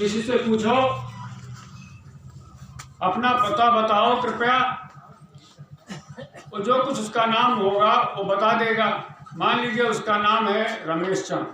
किसी से पूछो अपना पता बताओ कृपया, वो जो कुछ उसका नाम होगा वो बता देगा। मान लीजिए उसका नाम है रमेश चंद,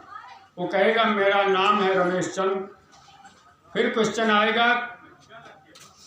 वो कहेगा मेरा नाम है रमेश चंद। फिर क्वेश्चन आएगा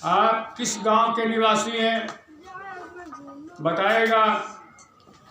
आप किस गांव के निवासी हैं, बताएगा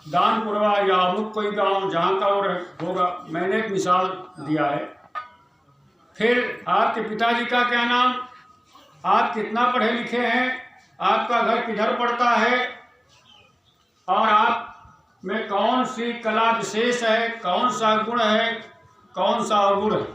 दानपुरवा या अमुक कोई गांव जहां का वो होगा। मैंने एक मिसाल दिया है। फिर आपके पिताजी का क्या नाम, आप कितना पढ़े लिखे हैं, आपका घर किधर पड़ता है, और आप में कौन सी कला विशेष है, कौन सा गुण है, कौन सा अवगुण है,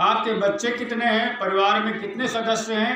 आपके बच्चे कितने हैं, परिवार में कितने सदस्य हैं,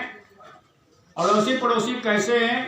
अड़ोसी पड़ोसी कैसे हैं,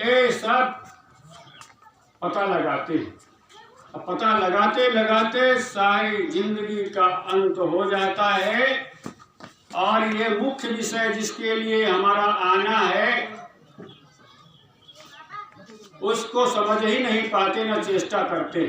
ये सब पता लगाते हैं। अब पता लगाते लगाते सारी जिंदगी का अंत हो जाता है। और ये मुख्य विषय जिसके लिए हमारा आना है उसको समझ ही नहीं पाते, न चेष्टा करते।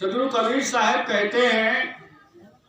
सदगुरु कबीर साहब कहते हैं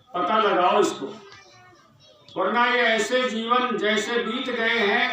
पता लगाओ इसको, वरना ये ऐसे जीवन जैसे बीत गए हैं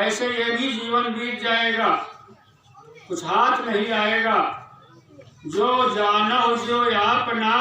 ऐसे ये भी जीवन बीत जाएगा, कुछ हाथ नहीं आएगा। जो जानो जो अपना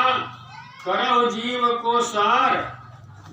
करो जीव को सार,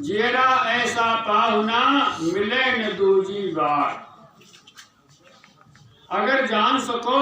जेरा ऐसा पाहुना मिले न दूजी बार। अगर जान सको,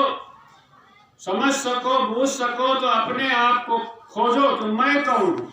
समझ सको, बूझ सको तो अपने आप को खोजो तो मैं कौन हूं।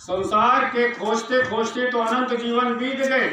संसार के खोजते खोजते तो अनंत जीवन बीत गए,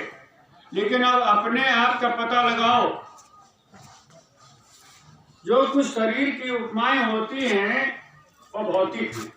लेकिन अब अपने आप का पता लगाओ। जो कुछ शरीर की उपमाएं होती हैं वो भौतिक है,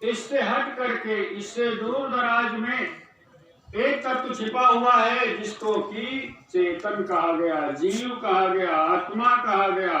इससे हट करके इससे दूर दराज में एक तत्व छिपा हुआ है जिसको कि चेतन कहा गया, जीव कहा गया, आत्मा कहा गया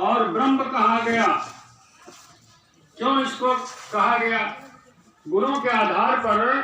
और ब्रह्म कहा गया। क्यों इसको कहा गया? गुणों के आधार पर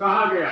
कहा गया।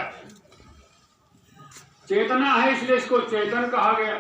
चेतना है इसलिए इसको चेतन कहा गया।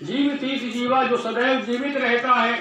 जीवतीत जीवा, जो सदैव जीवित रहता है,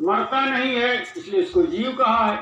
मरता नहीं है, इसलिए इसको जीव कहा है।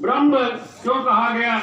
ब्रह्म क्यों कहा गया?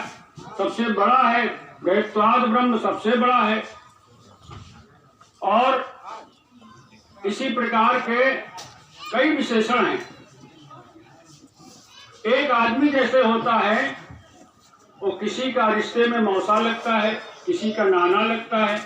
सबसे बड़ा है, द्वैतवाद ब्रह्म सबसे बड़ा है। और इसी प्रकार के कई विशेषण हैं। एक आदमी जैसे होता है वो किसी का रिश्ते में मौसा लगता है, किसी का नाना लगता है,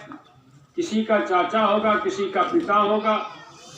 किसी का चाचा होगा, किसी का पिता होगा,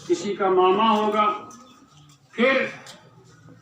किसी का मामा होगा। फिर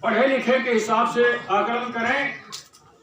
पढ़े लिखे के हिसाब से आकलन करें,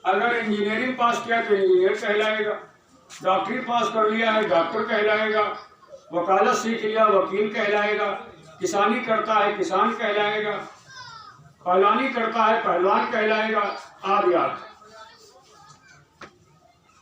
अगर इंजीनियरिंग पास किया तो इंजीनियर कहलाएगा, डॉक्टरी पास कर लिया है डॉक्टर कहलाएगा, वकालत सीख लिया वकील कहलाएगा, किसानी करता है किसान कहलाएगा, पहलवानी करता है पहलवान कहलाएगा, आदि आदि।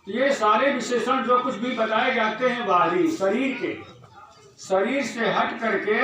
ये सारे विशेषण जो कुछ भी बताए जाते हैं बाहरी शरीर के, शरीर से हट करके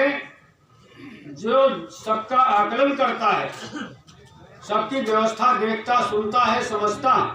जो सबका आकलन करता है, सबकी व्यवस्था देखता, सुनता है, समझता है,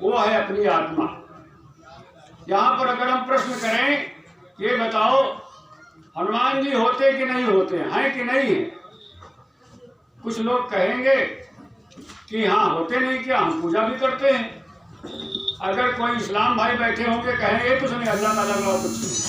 वो है अपनी आत्मा। यहाँ पर अगर हम प्रश्न करें, ये बताओ हनुमान जी होते कि नहीं होते हैं कि नहीं है? कुछ लोग कहेंगे कि हाँ होते नहीं, क्या हम पूजा भी करते हैं। अगर कोई इस्लाम भाई बैठे होंगे कहेंगे कुछ नहीं, अल्लाह ताला का कुछ नहीं।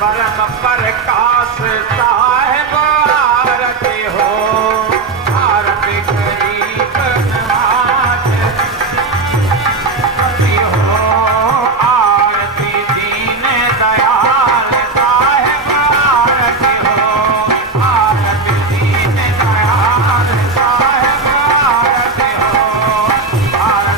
परम प्रकाश ता